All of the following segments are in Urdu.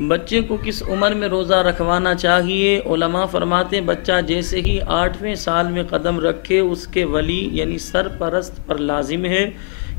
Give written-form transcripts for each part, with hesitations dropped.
بچے کو کس عمر میں روزہ رکھوانا چاہیے؟ علماء فرماتے ہیں بچہ جیسے ہی 8ویں سال میں قدم رکھے اس کے ولی یعنی سرپرست پر لازم ہے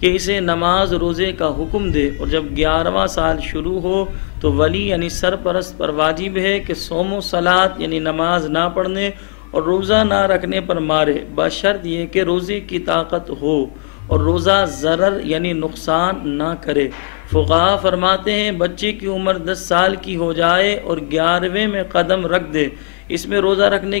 کہ اسے نماز روزے کا حکم دے، اور جب 11واں سال شروع ہو تو ولی یعنی سرپرست پر واجب ہے کہ صوم و صلات یعنی نماز نہ پڑھنے اور روزہ نہ رکھنے پر مارے، بشرط یہ کہ روزے کی طاقت ہو اور روزہ ضرر یعنی نقصان نہ کرے۔ فقہا فرماتے ہیں بچے کی عمر 10 سال کی ہو جائے اور 11ویں میں قدم رکھ دے، اس میں روزہ رکھنے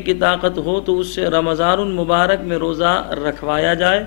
کی طاقت ہو تو اس سے رمضان المبارک میں روزہ رکھوایا جائے،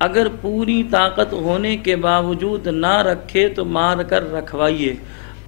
اگر پوری طاقت ہونے کے باوجود نہ رکھے تو مار کر رکھوائیے،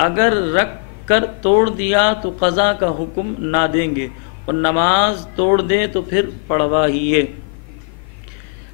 اگر رکھ کر توڑ دیا تو قضا کا حکم نہ دیں گے، اور نماز توڑ دے تو پھر پڑھوائیے۔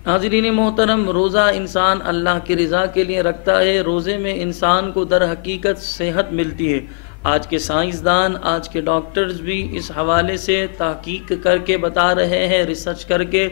ناظرین محترم، روزہ انسان اللہ کی رضا کے لیے رکھتا ہے۔ روزے میں انسان کو در حقیقت صحت ملتی ہے۔ آج کے سائنسدان، آج کے ڈاکٹرز بھی اس حوالے سے تحقیق کر کے بتا رہے ہیں، ریسرچ کر کے،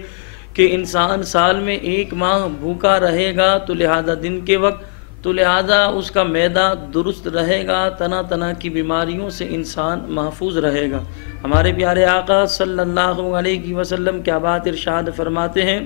کہ انسان سال میں 1 ماہ بھوکا رہے گا تو لہذا دن کے وقت تو لہذا اس کا معدہ درست رہے گا، طرح طرح کی بیماریوں سے انسان محفوظ رہے گا۔ ہمارے پیارے آقا صلی اللہ علیہ وسلم کیا بات ارشاد فرماتے ہیں؟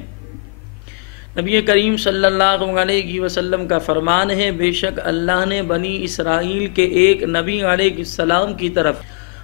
نبی کریم صلی اللہ علیہ وسلم کا فرمان ہے، بے شک اللہ نے بنی اسرائیل کے ایک نبی علیہ السلام کی طرف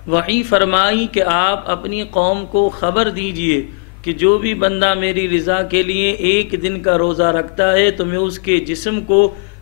وحی فرمائی کہ آپ اپنی قوم کو خبر دیجئے کہ جو بھی بندہ میری رضا کے لیے 1 دن کا روزہ رکھتا ہے تو میں اس کے جسم کو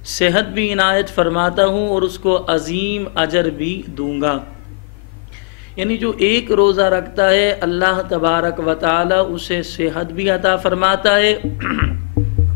صحت بھی عنایت فرماتا ہوں اور اس کو عظیم اجر بھی دوں گا۔ یعنی جو 1 روزہ رکھتا ہے اللہ تبارک و تعالی اسے صحت بھی عطا فرماتا ہے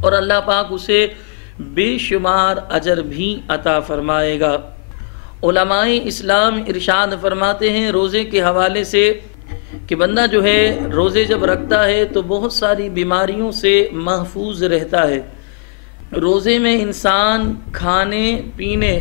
اور اللہ پاک اسے بے شمار اجر بھی عطا فرمائے گا۔ علماء اسلام ارشاد فرماتے ہیں روزے کے حوالے سے کہ بندہ جو ہے روزے جب رکھتا ہے تو بہت ساری بیماریوں سے محفوظ رہتا ہے۔ روزے میں انسان کھانے پینے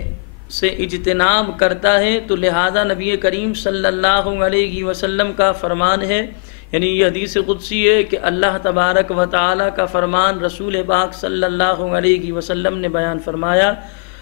سے اجتناب کرتا ہے، تو لہذا نبی کریم صلی اللہ علیہ وسلم کا فرمان ہے، یعنی یہ حدیث قدسی ہے کہ اللہ تبارک و تعالی کا فرمان رسول پاک صلی اللہ علیہ وسلم نے بیان فرمایا،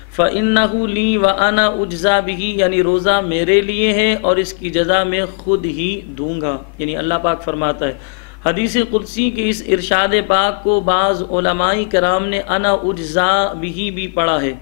فَإِنَّهُ لِي وَأَنَا أُجْزَى بِهِ، یعنی روزہ میرے لیے ہے اور اس کی جزا میں خود ہی دوں گا، یعنی اللہ پاک فرماتا ہے۔ حدیث قدسی کے اس ارشاد پاک کو بعض علماء کرام نے انا اجزا بھی پڑھا ہے،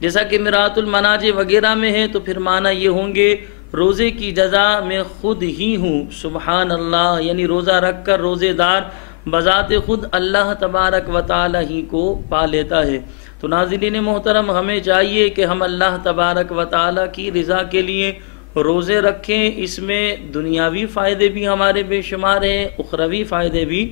جیسا کہ مرات المناج وغیرہ میں ہے، تو پھر معنی یہ ہوں گے روزے کی جزا میں خود ہی ہوں۔ سبحان اللہ، یعنی روزہ رکھ کر روزے دار بذات خود اللہ تبارک و تعالی ہی کو پا لیتا ہے۔ تو ناظرین محترم، ہمیں چاہیے کہ ہم اللہ تبارک و تعالی کی رضا کے لیے روزے رکھیں، اس میں دنیاوی فائدے بھی ہمارے بے شمار ہیں، اخروی فائدے بھی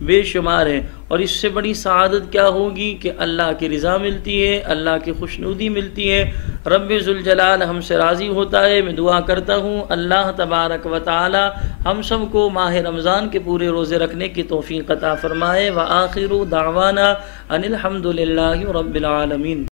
بے شمار ہیں، اور اس سے بڑی سعادت کیا ہوگی کہ اللہ کی رضا ملتی ہے، اللہ کی خوشنودی ملتی ہے، رب ذوالجلال ہم سے راضی ہوتا ہے۔ میں دعا کرتا ہوں اللہ تبارک و تعالی ہم سب کو ماہ رمضان کے پورے روزے رکھنے کی توفیق عطا فرمائے۔ وآخر دعوانا ان الحمد للہ رب العالمین۔